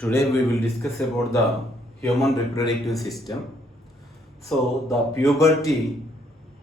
Today we will discuss about the human reproductive system. So the puberty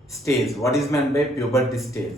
stage. What is meant by puberty stage?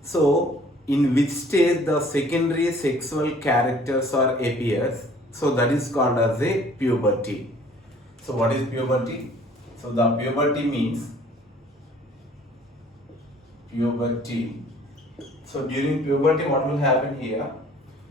So in which stage the secondary sexual characters are appears. So that is called as a puberty. So what is puberty? So the puberty means puberty. So during puberty, what will happen here?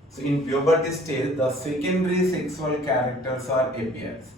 So in puberty stage, the secondary sexual characters are appears.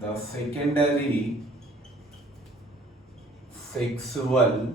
The secondary sexual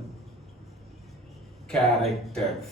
characters.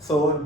So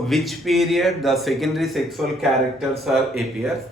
which period the secondary sexual characters are appears?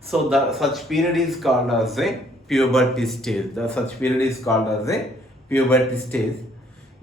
So the such period is called as a puberty stage. The such period is called as a puberty stage.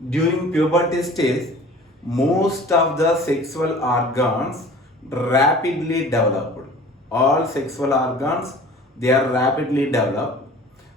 During puberty stage, most of the sexual organs rapidly developed. All sexual organs, they are rapidly developed.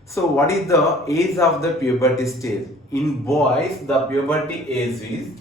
So what is the age of the puberty stage? In boys, the puberty age is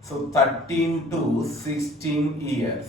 so 13 to 16 years.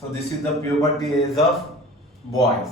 So this is the puberty age of boys.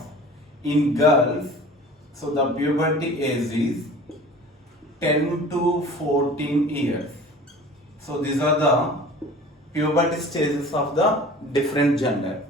In girls, so the puberty age is 10 to 14 years. So these are the puberty stages of the different gender.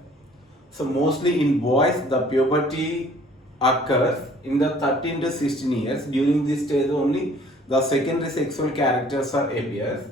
So mostly in boys, the puberty occurs in the 13 to 16 years. During this stage only, the secondary sexual characters are appears.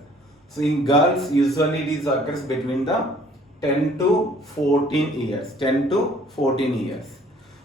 So in girls, usually it is occurs between the 10 to 14 years. 10 to 14 years.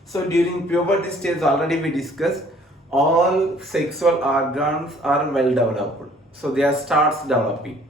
So during puberty stage, already we discussed, all sexual organs are well developed. So they are starts developing.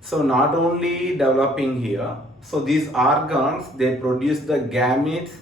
So not only developing here, so these organs, they produce the gametes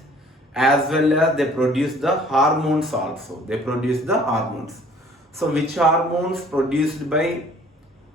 as well as they produce the hormones also. They produce the hormones. So which hormones produced by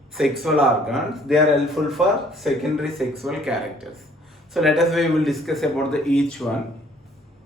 sexual organs, they are helpful for secondary sexual characters. So let us we will discuss about each one.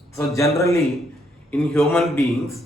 So generally in human beings,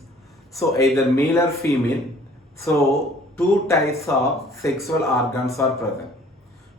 so either male or female, so two types of sexual organs are present.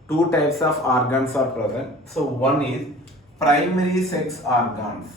Two types of organs are present. So one is primary sex organs.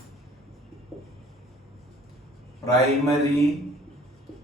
Primary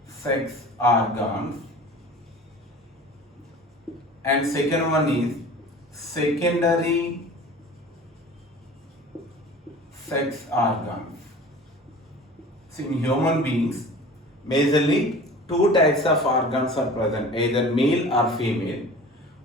sex organs. And second one is secondary sex organs. So in human beings, majorly two types of organs are present, either male or female.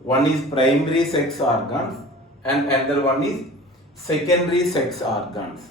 One is primary sex organs and another one is secondary sex organs.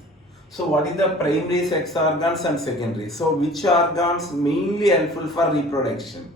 So what is the primary sex organs and secondary? So which organs mainly helpful for reproduction,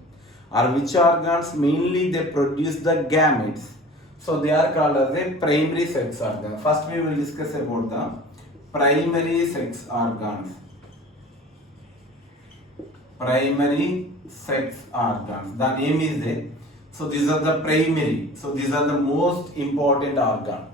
or which organs mainly they produce the gametes? So they are called as a primary sex organs. First we will discuss about the primary sex organs. Primary sex organs. The name is there. So these are the primary. So these are the most important organ.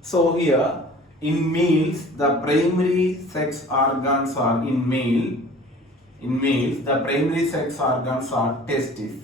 So here in males, the primary sex organs are in males, the primary sex organs are testes.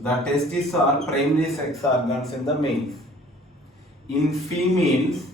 The testes are primary sex organs in the males. In females,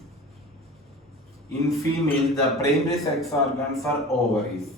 the primary sex organs are ovaries.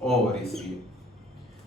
Ovaries here.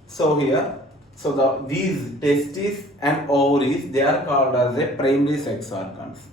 So here, so these testes and ovaries, they are called as a primary sex organs.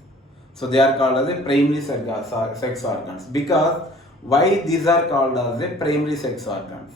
So they are called as a primary sex organs. Because why these are called as a primary sex organs?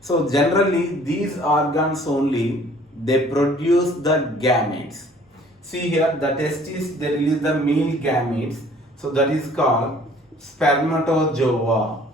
So generally these organs only, they produce the gametes. See here, the testes, they release the male gametes. So that is called spermatozoa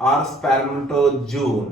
or spermatozoa.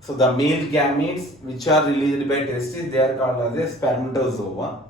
So the male gametes which are released by testes, they are called as a spermatozoa.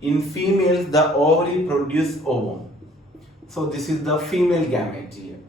In females, the ovary produce ovum. So this is the female gamete here.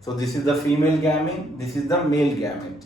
So this is the female gamete, this is the male gamete.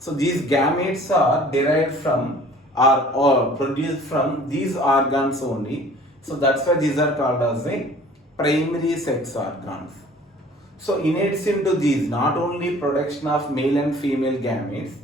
So these gametes are derived from or produced from these organs only. So that's why these are called as a primary sex organs. So in addition to these, not only production of male and female gametes,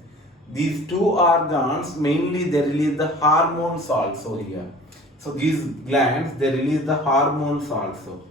these two organs mainly they release the hormones also here. So these glands they release the hormones also.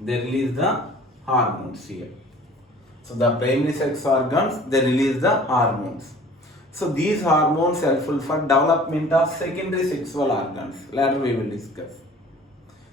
They release the hormones here. So the primary sex organs they release the hormones. So these hormones helpful for development of secondary sexual organs. Later we will discuss.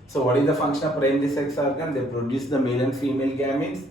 So what is the function of primary sex organ? They produce the male and female gametes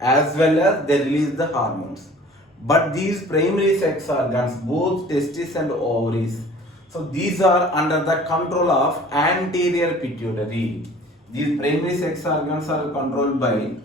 as well as they release the hormones. But these primary sex organs, both testes and ovaries, so these are under the control of anterior pituitary. These primary sex organs are controlled by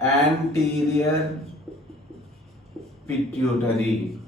anterior pituitary.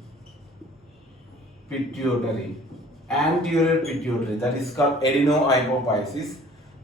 Anterior pituitary, that is called adenohypophysis.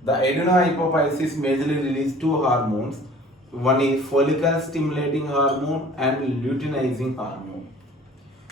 The adenohypophysis majorly releases two hormones. One is follicle stimulating hormone and luteinizing hormone.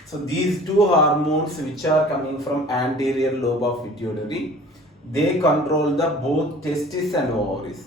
So these two hormones which are coming from anterior lobe of pituitary, they control the both testes and ovaries.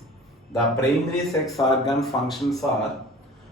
The primary sex organ functions are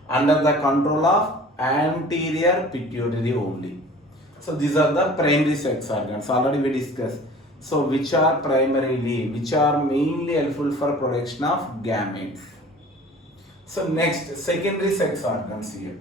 under the control of anterior pituitary only. So these are the primary sex organs. Already we discussed. So which are mainly helpful for production of gametes. So next, secondary sex organs here.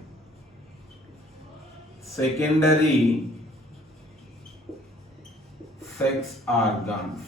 Secondary sex organs.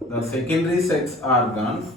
The secondary sex organs.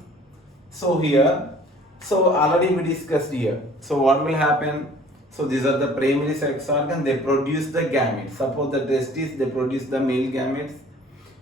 So here, so already we discussed here. So what will happen? So these are the primary sex organs. They produce the gametes. Suppose the testes, they produce the male gametes.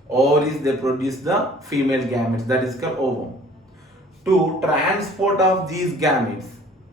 Ovaries, they produce the female gametes. That is called ovum. To transport of these gametes.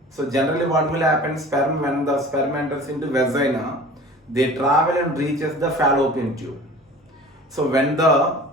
So generally what will happen? Sperm, when the sperm enters into vagina, they travel and reaches the fallopian tube. So when the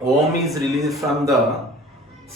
ovum is released from the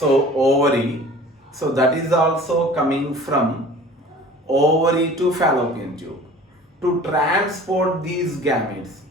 ovary, so that is also coming from ovary to fallopian tube. To transport these gametes,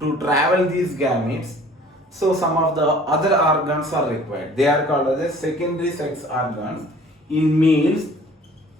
to travel these gametes, so some of the other organs are required. They are called as secondary sex organs. In males,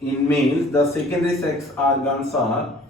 the secondary sex organs are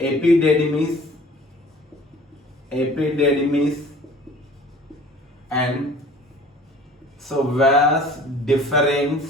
epididymis, and so vas deferens,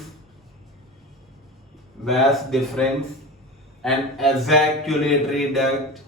and ejaculatory duct,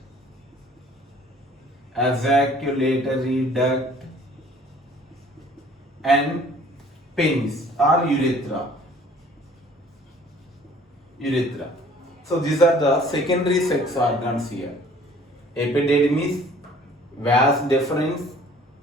and penis or urethra. So these are the secondary sex organs here. Epididymis, vas deferens,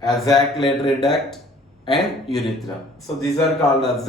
ejaculatory duct, and urethra. So these are called as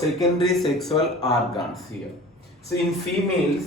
secondary sexual organs here. So in females,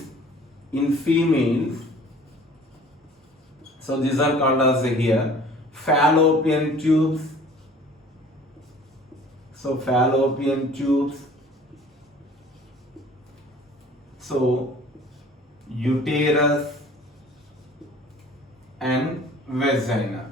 so these are called as here fallopian tubes. So fallopian tubes. So uterus and vagina.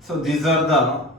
So these are the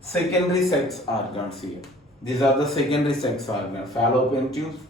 secondary sex organs here. These are the secondary sex organs: fallopian tubes,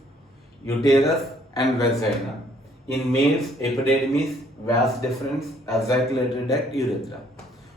uterus and vagina. In males, epididymis, vas deferens, ejaculatory duct, urethra.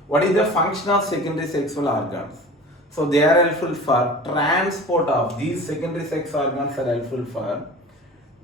What is the function of secondary sexual organs? So they are helpful for transport of these secondary sex organs are helpful for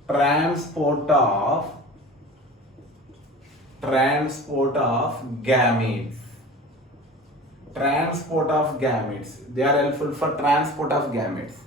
transport of gametes. They are helpful for transport of gametes.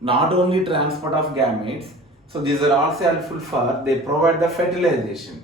Not only transport of gametes, so these are also helpful for, they provide the fertilization.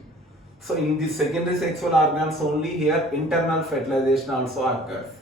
So in the secondary sexual organs only here internal fertilization also occurs.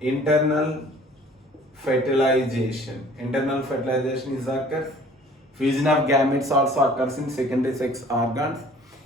Internal fertilization is occurs. Fusion of gametes also occurs in secondary sex organs.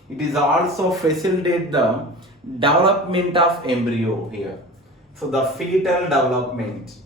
It is also facilitate the development of embryo here. So the fetal development.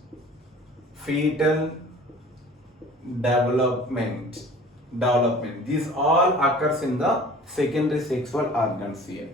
These all occurs in the secondary sexual organs here.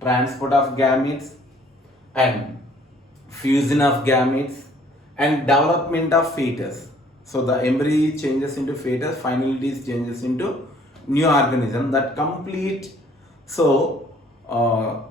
Transport of gametes and fusion of gametes and development of fetus. So the embryo changes into fetus, finally it is changes into new organism. That complete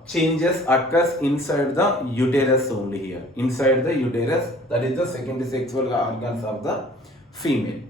changes occurs inside the uterus only here. Inside the uterus, that is the secondary sexual organs of the female.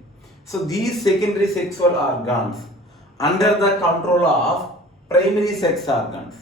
So these secondary sexual organs under the control of primary sex organs.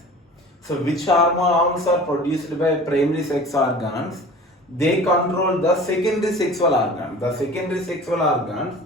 So which hormones are produced by primary sex organs? They control the secondary sexual organs. The secondary sexual organs,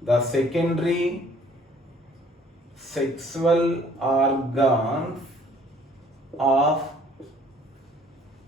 the secondary sexual organs of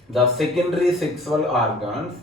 the secondary sexual organs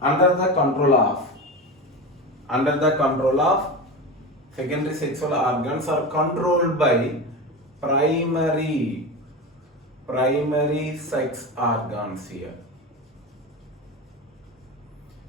under the control of secondary sexual organs are controlled by primary sex organs here.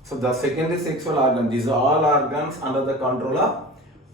So the secondary sexual organ, these are all organs under the control of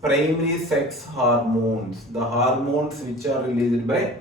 primary sex hormones. The hormones which are released by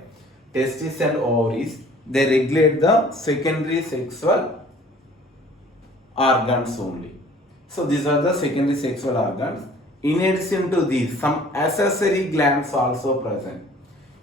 testes and ovaries, they regulate the secondary sexual organs only. So these are the secondary sexual organs. In addition to these, some accessory glands also present.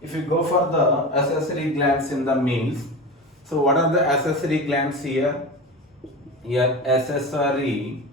If you go for the accessory glands in the males, so what are the accessory glands here? Here accessory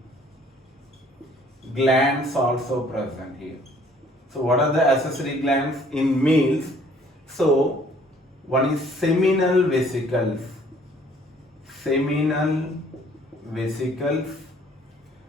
glands also present here. So what are the accessory glands in males? So one is seminal vesicles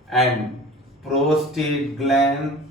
and prostate gland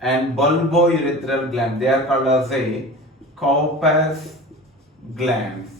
and bulbourethral gland. They are called as a Cowper's glands.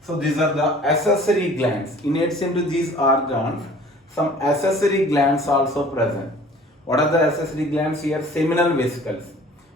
So these are the accessory glands. In addition to these organs, some accessory glands also present. What are the accessory glands here? Seminal vesicles.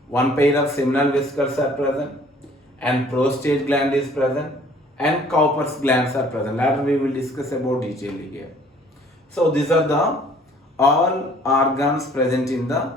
One pair of seminal vesicles are present, and prostate gland is present, and Cowper's glands are present. Later we will discuss about detailing here. So these are the all organs present in the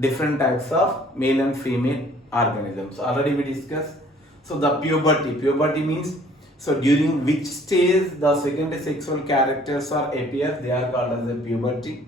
different types of male and female organisms. Already we discussed. So the puberty means, so during which stage the secondary sexual characters are appear, they are called as the puberty.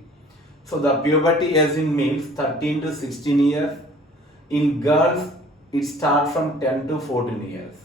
So the puberty as in males 13 to 16 years. In girls it starts from 10 to 14 years.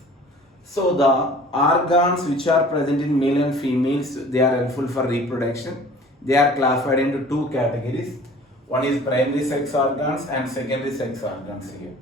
So the organs which are present in male and females, they are helpful for reproduction. They are classified into two categories. One is primary sex organs and secondary sex organs here.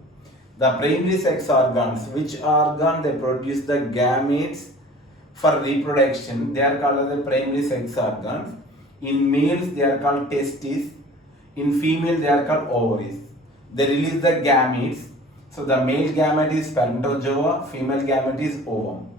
The primary sex organs, which organ they produce the gametes for reproduction, they are called as the primary sex organs. In males they are called testes. In female they are called ovaries. They release the gametes. So the male gamete is spermatozoa, female gamete is ovum.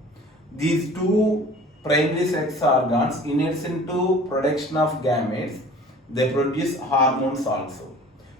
These two primary sex organs, in addition to production of gametes, they produce hormones also.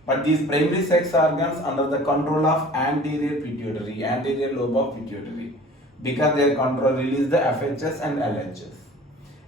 But these primary sex organs under the control of anterior lobe of pituitary, because their control release the FHS and LHS.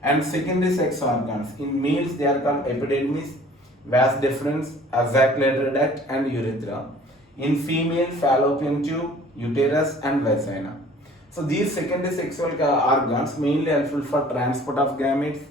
And secondary sex organs, in males they are called epididymis, vas deferens, ejaculatory duct and urethra. In female, fallopian tube, uterus and vagina. So these secondary sexual organs mainly helpful for transport of gametes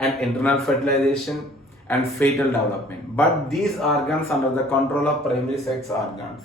and internal fertilization and fetal development. But these organs under the control of primary sex organs.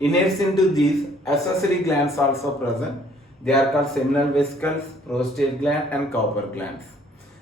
In addition to these, accessory glands also present. They are called seminal vesicles, prostate gland and Cowper glands.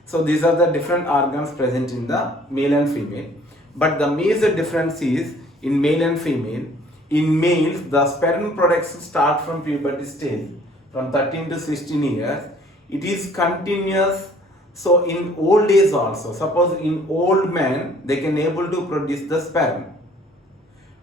So these are the different organs present in the male and female. But the major difference is in male and female. In males, the sperm production starts from puberty stage, from 13 to 16 years. It is continuous. So in old age also, suppose in old men, they can able to produce the sperm.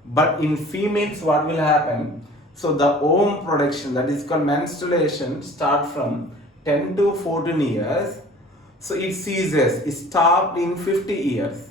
But in females, what will happen? So the ovum production, that is called menstruation, start from 10 to 14 years. So it ceases, it stopped in 50 years.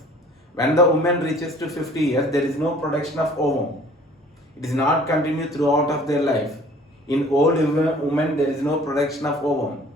When the woman reaches to 50 years, there is no production of ovum. It is not continued throughout of their life. In old women, there is no production of ovum.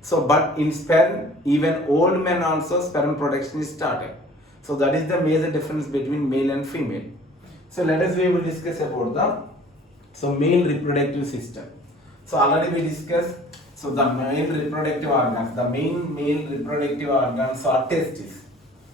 So, but in sperm, even old men also sperm production is started. So that is the major difference between male and female. So let us we will discuss about the So male reproductive system. So already we discussed. So the male reproductive organs, the main male reproductive organs are testes.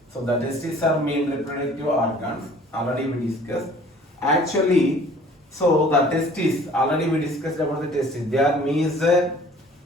So the testes are male reproductive organs. Already we discussed. Actually, so the testes, already we discussed about the testes. They are major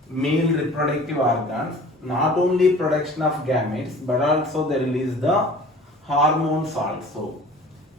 male reproductive organs. Not only production of gametes, but also they release the hormones also.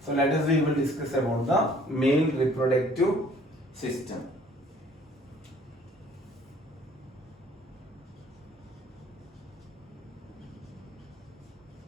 So let us we will discuss about the male reproductive system.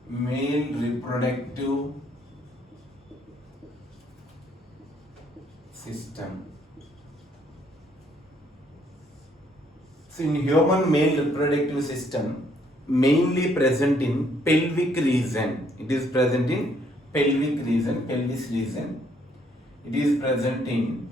Male reproductive system. So in human male reproductive system, mainly present in pelvic region. It is present in pelvic region, pelvis region. It is present in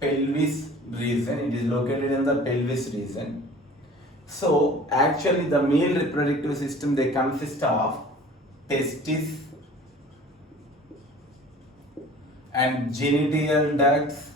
pelvis region. It is located in the pelvis region. So actually the male reproductive system, they consist of testes and genital ducts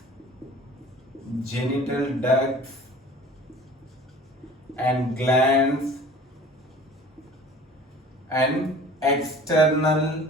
and glands and external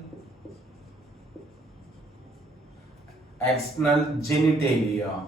genitalia.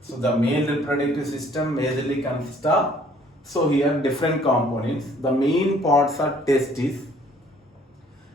So the male reproductive system majorly consists of, so here different components. The main parts are testes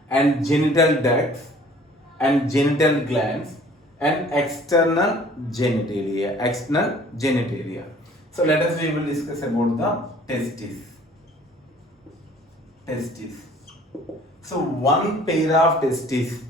and genital ducts and genital glands and external genitalia. So let us we will discuss about the testes. So one pair of testes.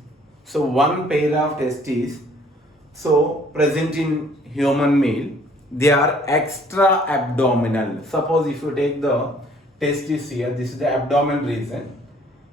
So present in human male, they are extra abdominal. Suppose if you take the testes here, this is the abdomen region.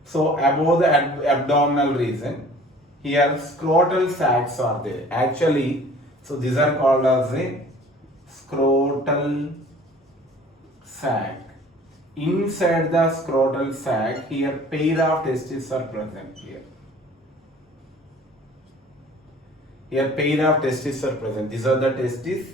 So above the abdominal region, here scrotal sacs are there. Actually, so these are called as a scrotal sac. Inside the scrotal sac, here pair of testes are present here. Here pair of testes are present. These are the testes.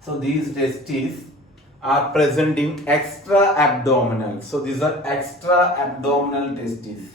So these testes are present in extra abdominal. So these are extra abdominal testes.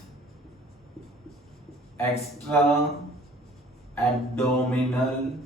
Extra abdominal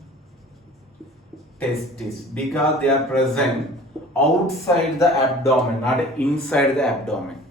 testes, because they are present outside the abdomen, not inside the abdomen.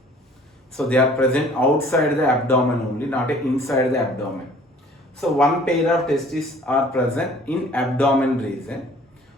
So they are present outside the abdomen only, not inside the abdomen. So one pair of testes are present in abdomen region.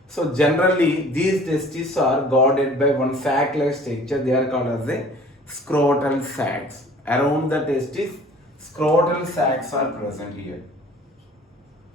So generally these testes are guarded by one sac-like structure. They are called as a scrotal sacs. Around the testes, scrotal sacs are present here.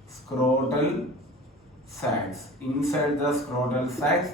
Scrotal sacs. Inside the scrotal sacs,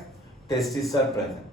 testes are present.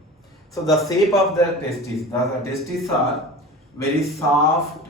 So the shape of the testes are very soft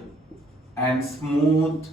and smooth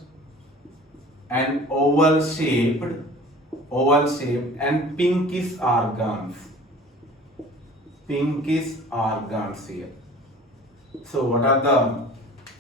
and oval shaped and pinkish organs here. So what are the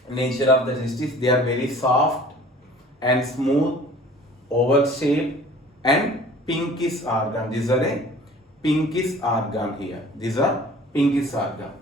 nature of the testes? They are very soft and smooth, oval shaped and pinkish organ. These are a pinkish organ here. These are pinkish organ.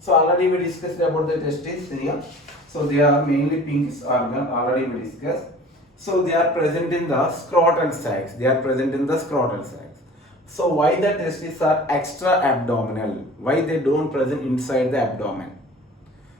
So already we discussed about the testes here. So they are mainly pinkish organ. Already we discussed. So they are present in the scrotal sacs. So why the testes are extra abdominal? Why they don't present inside the abdomen?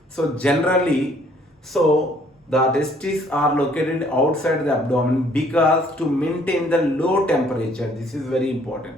So generally, so the testes are located outside the abdomen because to maintain the low temperature. This is very important.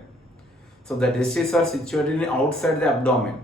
So the testes are situated outside the abdomen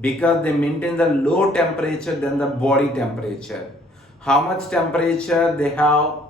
because they maintain the low temperature than the body temperature. How much temperature they have?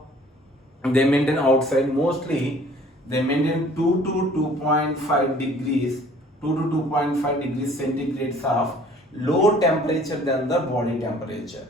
They maintain outside. Mostly they maintain 2 to 2.5 degrees, 2 to 2.5 degrees centigrades of low temperature than the body temperature.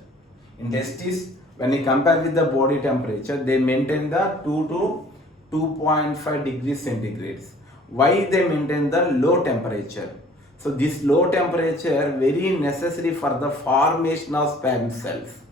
In testes, when you compare with the body temperature, they maintain the 2 to 2.5 degrees centigrades. Why they maintain the low temperature? So this low temperature very necessary for the formation of sperm cells.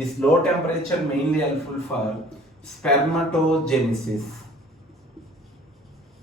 This low temperature mainly helpful for spermatogenesis.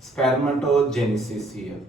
Spermatogenesis here.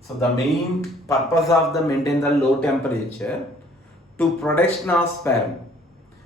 So the main purpose of the maintain the low temperature to production of sperm.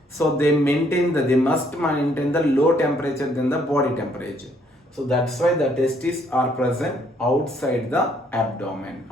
So they must maintain the low temperature than the body temperature. So that's why the testes are present outside the abdomen.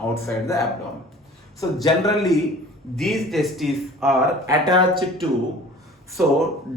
So generally these testes are attached to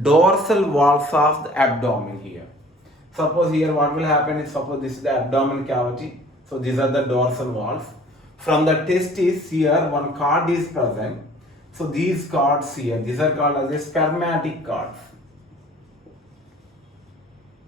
dorsal walls of the abdomen here. Suppose here what will happen is, suppose this is the abdomen cavity. So these are the dorsal walls. From the testis here one cord is present. So these cords here, these are called as the spermatic cords.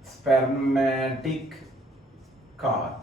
Spermatic cord.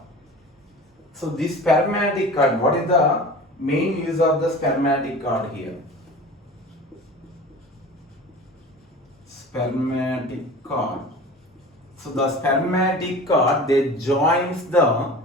So this spermatic cord, what is the main use of the spermatic cord here? Spermatic cord. So the spermatic cord, they joins the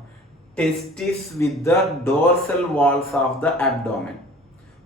testis with the dorsal walls of the abdomen.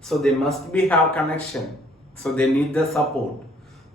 So they must be have connection. So they need the support.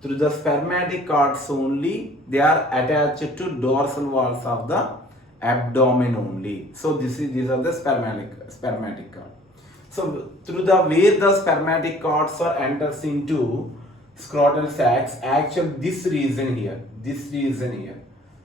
Through the spermatic cords only, they are attached to dorsal walls of the abdomen only. So these are the spermatic cord. So through the where the spermatic cords are enters into scrotal sacs, actually this region here.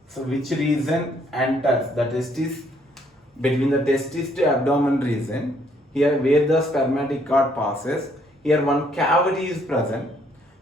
So which region enters the testis, between the testis to abdomen region? Here where the spermatic cord passes, here one cavity is present.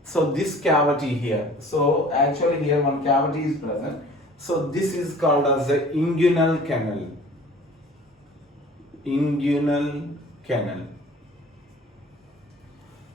So this cavity here, so actually here one cavity is present. So this is called as the inguinal canal.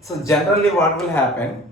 So generally what will happen?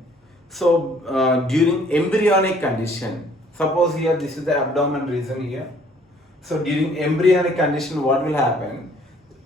So during embryonic condition, suppose here this is the abdomen region here. So during embryonic condition what will happen?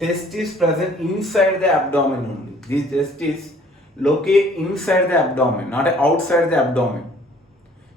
Testes present inside the abdomen only. These testes locate inside the abdomen, not outside the abdomen.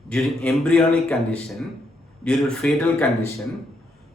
During embryonic condition, during fetal condition,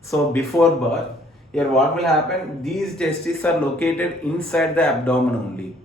so before birth, here what will happen? These testes are located inside the abdomen only.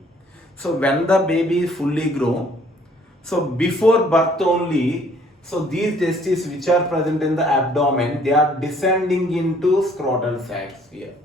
So when the baby is fully grown, so before birth only, so these testes which are present in the abdomen, they are descending into scrotal sacs here.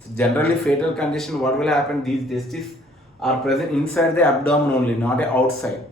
So generally fetal condition, what will happen? These testes are present inside the abdomen only, not outside.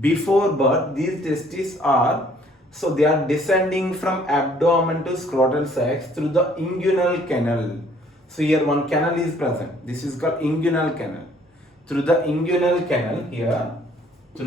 Before birth, these testes are, so they are descending from abdomen to scrotal sacs through the inguinal canal. So here one canal is present. This is called inguinal canal. Through the inguinal canal here, so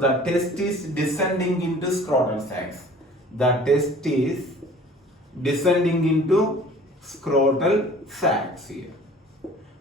the testis descending into scrotal sacs. The testis descending into scrotal sacs here.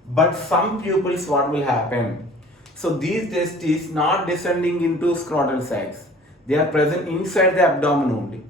But some pupils, what will happen? So these testes not descending into scrotal sacs. They are present inside the abdomen only.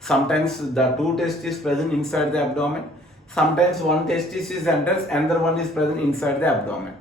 Sometimes the two testes present inside the abdomen. Sometimes one testis is enters, another one is present inside the abdomen.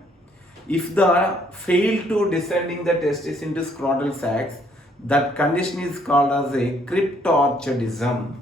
If the fail to descending the testis into scrotal sacs, that condition is called as a cryptorchidism.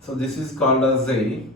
So this is called as a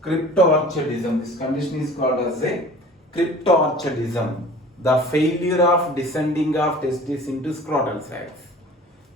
cryptorchidism. This condition is called as a cryptorchidism. The failure of descending of testis into scrotal sacs.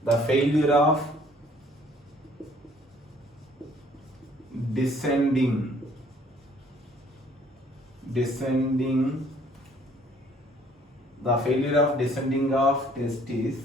The failure of descending of testis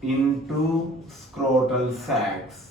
into scrotal sacs.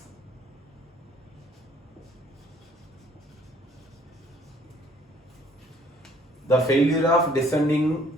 The failure of descending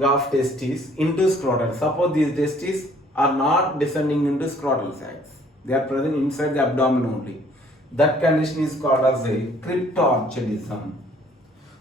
of testes into scrotal. Suppose these testes are not descending into scrotal sacs. They are present inside the abdomen only. That condition is called as a cryptorchidism.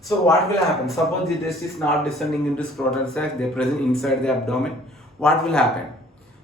So what will happen? Suppose the testis not descending into scrotal sacs, they are present inside the abdomen. What will happen?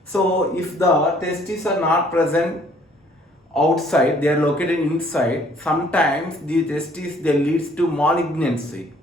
So if the testes are not present outside, they are located inside. Sometimes the testes, they leads to malignancy.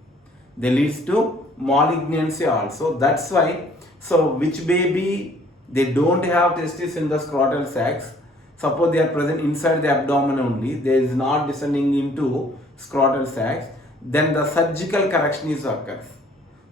Also. That's why So which baby they don't have testes in the scrotal sacs, suppose they are present inside the abdomen only, they is not descending into scrotal sacs, then the surgical correction is occurs.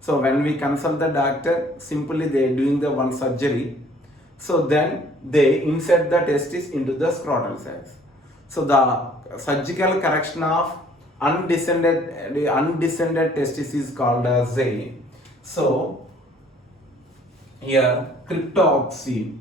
So when we consult the doctor, simply they are doing the one surgery. So then they insert the testis into the scrotal sacs. So the surgical correction of undescended testis is called as a, so here cryptopexy,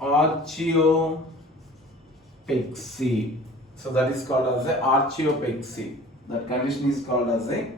archaeopexy. So that is called as a archaeopexy. That condition is called as a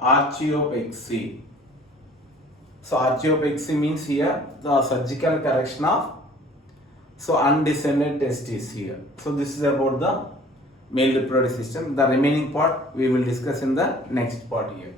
archaeopexy. So archaeopexy means here the surgical correction of undescended testes here. So this is about the male reproductive system. The remaining part we will discuss in the next part here.